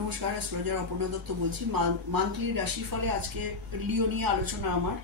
নমস্কার, অ্যাস্ট্রোলজার অপর্ণা দত্ত বলছি। মান্থলি রাশিফলে আজকে লিও নিয়ে আলোচনা আমার।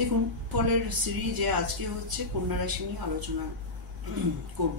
দেখুন, ফলের সিরিজে আজকে হচ্ছে কন্যা রাশি নিয়ে আলোচনা করব।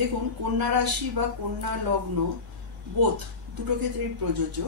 দেখুন, কন্যা রাশি বা কন্যা লগ্ন বোথ দুটো ক্ষেত্রেই প্রযোজ্য।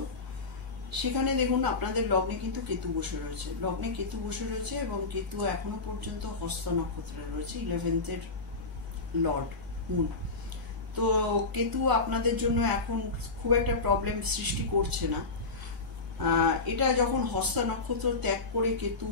সেখানে দেখুন আপনাদের লগ্নে কিন্তু কেতু বসে রয়েছে, এবং কেতু এখনো পর্যন্ত হস্ত নক্ষত্রে রয়েছে, 11th লর্ড মুন। তো কেতু আপনাদের জন্য এখন খুব একটা প্রবলেম সৃষ্টি করছে না। এটা যখন হস্ত নক্ষত্র ত্যাগ করে কেতু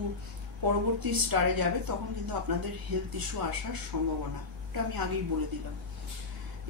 পরবর্তী স্টারে যাবে তখন কিন্তু আপনাদের হেলথ ইস্যু আসার সম্ভাবনা, এটা আমি আগেই বলে দিলাম।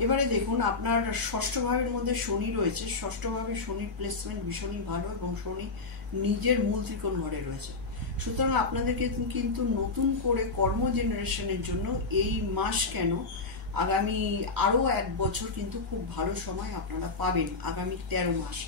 এবারে দেখুন, আপনার ষষ্ঠ ভাবের মধ্যে শনি রয়েছে। ষষ্ঠ ভাবে শনির প্লেসমেন্ট ভীষণই ভালো এবং শনি নিজের মূল ত্রিকোণ ঘরে রয়েছে। সুতরাং আপনাদেরকে কিন্তু নতুন করে কর্ম জেনারেশনের জন্য এই মাস কেন, আগামী আরো 1 বছর কিন্তু খুব ভালো সময় আপনারা পাবেন, আগামী 13 মাস।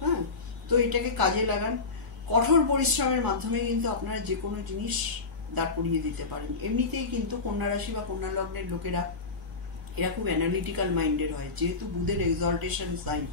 হ্যাঁ, তো এটাকে কাজে লাগান। কঠোর পরিশ্রমের মাধ্যমে কিন্তু আপনারা যে কোনো জিনিস দাঁড় করিয়ে দিতে পারেন। এমনিতেই কিন্তু কন্যা রাশি বা কন্যা লগ্নের লোকেরা এরা খুব অ্যানালিটিক্যাল মাইন্ডের হয়, যেহেতু বুধের এক্সল্টেশন সাইন,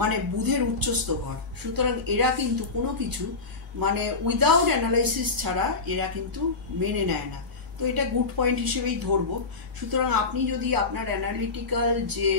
মানে বুধের উচ্চস্থ ঘর। সুতরাং এরা কিন্তু কোনো কিছু মানে উইদাউট অ্যানালাইসিস ছাড়া এরা কিন্তু মেনে নেয় না। তো এটা গুড পয়েন্ট হিসেবেই ধরবো। সুতরাং আপনি যদি আপনার অ্যানালিটিক্যাল যে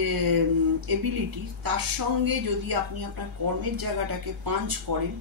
এবিলিটি তার সঙ্গে যদি আপনি আপনার কর্মের জায়গাটাকে পাঞ্চ করেন,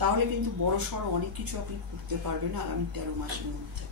তাহলে কিন্তু বড়সড় অনেক কিছু আপনি করতে পারবেন আগামী 13 মাসের মধ্যে।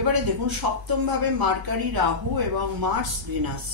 এবারে দেখুন, সপ্তম ভাবে মার্কারি, রাহু এবং মার্স, ভেনাস।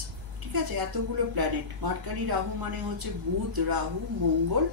ঠিক আছে, এতগুলো প্ল্যানেট। মার্কারি রাহু মানে হচ্ছে বুধ, রাহু, মঙ্গল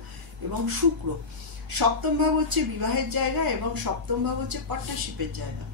এবং শুক্র। সপ্তম ভাব হচ্ছে বিবাহের জায়গা এবং সপ্তম ভাব হচ্ছে পার্টনারশিপের জায়গা।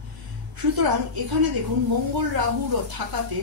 সুতরাং এখানে দেখুন, মঙ্গল রাহুর থাকাতে,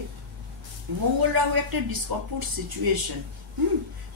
মঙ্গল রাহু একটা ডিসকমফোর্ট সিচুয়েশন।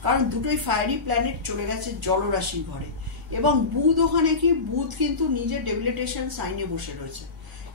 কারণ দুটোই ফায়ারি প্ল্যানেট চলে গেছে জলরাশির ঘরে, এবং বুধ ওখানে কি, বুধ কিন্তু নিজের ডেবিলিটেশন সাইনে বসে রয়েছে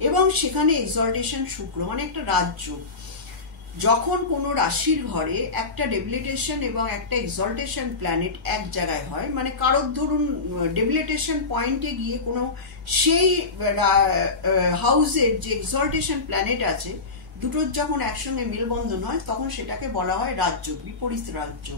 এবং সেখানে এক্সল্টেশন শুক্র, মানে একটা রাজ্য। যখন কোনো রাশির ঘরে একটা ডেবিলিটেশন এবং একটা এক্সল্টেশন প্ল্যানেট এক জায়গায় হয়, মানে কারোর ধরুন ডেবিলিটেশন পয়েন্টে গিয়ে কোনো সেই হাউসের যে এক্সল্টেশন প্ল্যানেট আছে দুটোর যখন একসঙ্গে মেলবন্ধন হয় তখন সেটাকে বলা হয় রাজ্য, বিপরীত রাজ্য।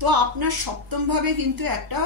তো আপনার সপ্তম ভাবে কিন্তু একটা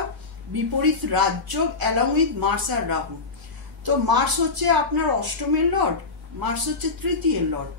বিপরীত রাজ্য অ্যালং উইথ মার্স আর রাহু। তো মার্স হচ্ছে আপনার অষ্টমের লর্ড, মার্স হচ্ছে তৃতীয় লর্ড।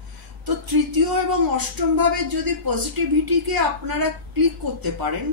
তো তৃতীয় এবং অষ্টম ভাবের যদি পজিটিভিটিকে আপনারা ক্লিক করতে পারেন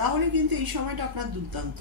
তাহলে কিন্তু এই সময়টা আপনার দুর্দান্ত।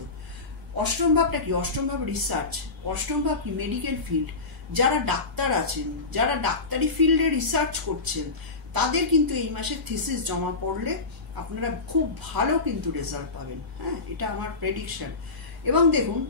অষ্টম ভাবটা কি? অষ্টম ভাব রিসার্চ, অষ্টম ভাব কি? Medical field. যারা ডাক্তার আছেন, যারা ডাক্তারি ফিল্ডে রিসার্চ করছেন, তাদের কিন্তু এই মাসে থিসিস জমা পড়লে আপনারা খুব ভালো কিন্তু রেজাল্ট পাবেন। হ্যাঁ, এটা আমার প্রেডিকশন। এবং দেখুন,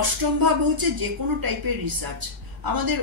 অষ্টম ভাব হচ্ছে যে কোনো টাইপের রিসার্চ। আমাদের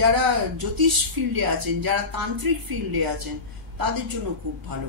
যারা জ্যোতিষ ফিল্ডে আছেন, যারা তান্ত্রিক ফিল্ডে আছেন, তাদের জন্য খুব ভালো।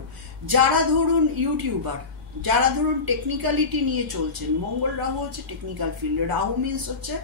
যারা ধরুন ইউটিউবার, যারা ধরুন টেকনিক্যালিটি নিয়ে চলছেন, মঙ্গল রাহু হচ্ছে টেকনিক্যাল ফিল্ড, রাহু মিন্স হচ্ছে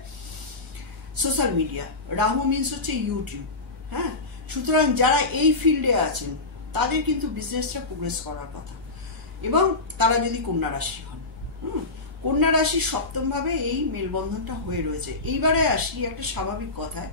সোশ্যাল মিডিয়া, রাহু মিন্স হচ্ছে ইউটিউব। হ্যাঁ, সুতরাং যারা এই ফিল্ডে আছেন তাদের কিন্তু বিজনেসটা প্রোগ্রেস করার কথা, এবং তারা যদি কন্যা রাশি হন। কন্যা রাশির সপ্তম ভাবে এই মেলবন্ধনটা হয়ে রয়েছে। এইবারে আসি একটা স্বাভাবিক কথায়,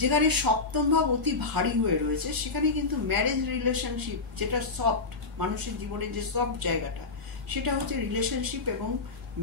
যেখানে সপ্তম ভাব অতি ভারী হয়ে রয়েছে সেখানে কিন্তু ম্যারেজ রিলেশনশিপ, যেটা সফট, মানুষের জীবনের যে সফট জায়গাটা, সেটা হচ্ছে রিলেশনশিপ এবং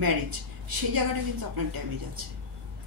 ম্যারেজ, সেই জায়গাটা কিন্তু আপনার ড্যামেজ আছে।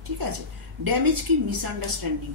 ঠিক আছে, ড্যামেজ কি? মিসআন্ডারস্ট্যান্ডিং,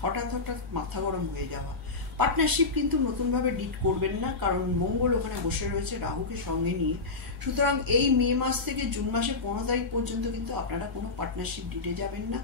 হঠাৎ হঠাৎ মাথা গরম হয়ে যাওয়া। পার্টনারশিপ কিন্তু নতুনভাবে ডিট করবেন না, কারণ মঙ্গল ওখানে বসে রয়েছে রাহুকে সঙ্গে নিয়ে। সুতরাং এই মে মাস থেকে জুন মাসের 15 তারিখ পর্যন্ত কিন্তু আপনারা কোনো পার্টনারশিপ ডিটে যাবেন না,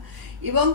এবং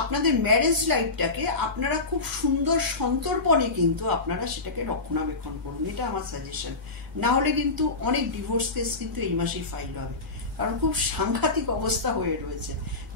আপনাদের ম্যারেজ লাইফটাকে আপনারা খুব সুন্দর সন্তর্পণে কিন্তু আপনারা সেটাকে রক্ষণাবেক্ষণ করুন, এটা আমার সাজেশন। না হলে কিন্তু অনেক ডিভোর্স কেস কিন্তু এই মাসেই ফাইল হবে, কারণ খুব সাংঘাতিক অবস্থা হয়ে রয়েছে।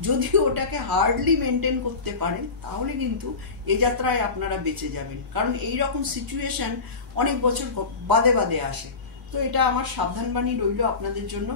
যদি ওটাকে হার্ডলি মেনটেন করতে পারেন তাহলে কিন্তু এ যাত্রায় আপনারা বেঁচে যাবেন, কারণ এই রকম সিচুয়েশন অনেক বছর বাদে বাদে আসে। তো এটা আমার সাবধানবাণী রইল আপনাদের জন্য।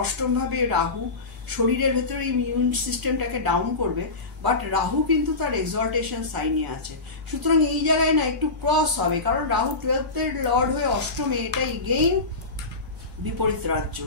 অষ্টম ভাবে রাহু শরীরের ভেতরে ইমিউন সিস্টেমটাকে ডাউন করবে, বাট রাহু কিন্তু তার এক্সল্টেশন সাইনে আছে। সুতরাং এই জায়গায় না একটু ক্রস হবে, কারণ রাহু 12th লর্ড হয়ে অষ্টমে, এটা এগেইন বিপরীত রাজ্য।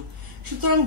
সুতরাং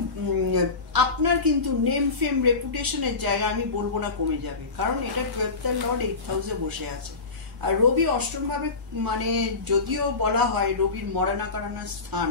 আপনার কিন্তু নেম ফেম রেপুটেশনের জায়গা আমি বলবো না কমে যাবে, কারণ এটা 12th লর্ড 8th হাউসে বসে আছে। আর রবি অষ্টম ভাবে, মানে যদিও বলা হয় রবির মরানা কারানা স্থান,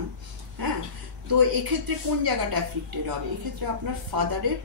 হ্যাঁ, তো এক্ষেত্রে কোন জায়গাটা অ্যাফ্লিক্টেড হবে? এক্ষেত্রে আপনার ফাদারের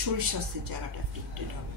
শরীর স্বাস্থ্যের জায়গাটা অ্যাফ্লিক্টেড হবে,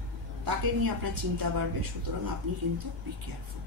তাকে নিয়ে আপনার চিন্তা বাড়বে। সুতরাং আপনি কিন্তু বি কেয়ারফুল।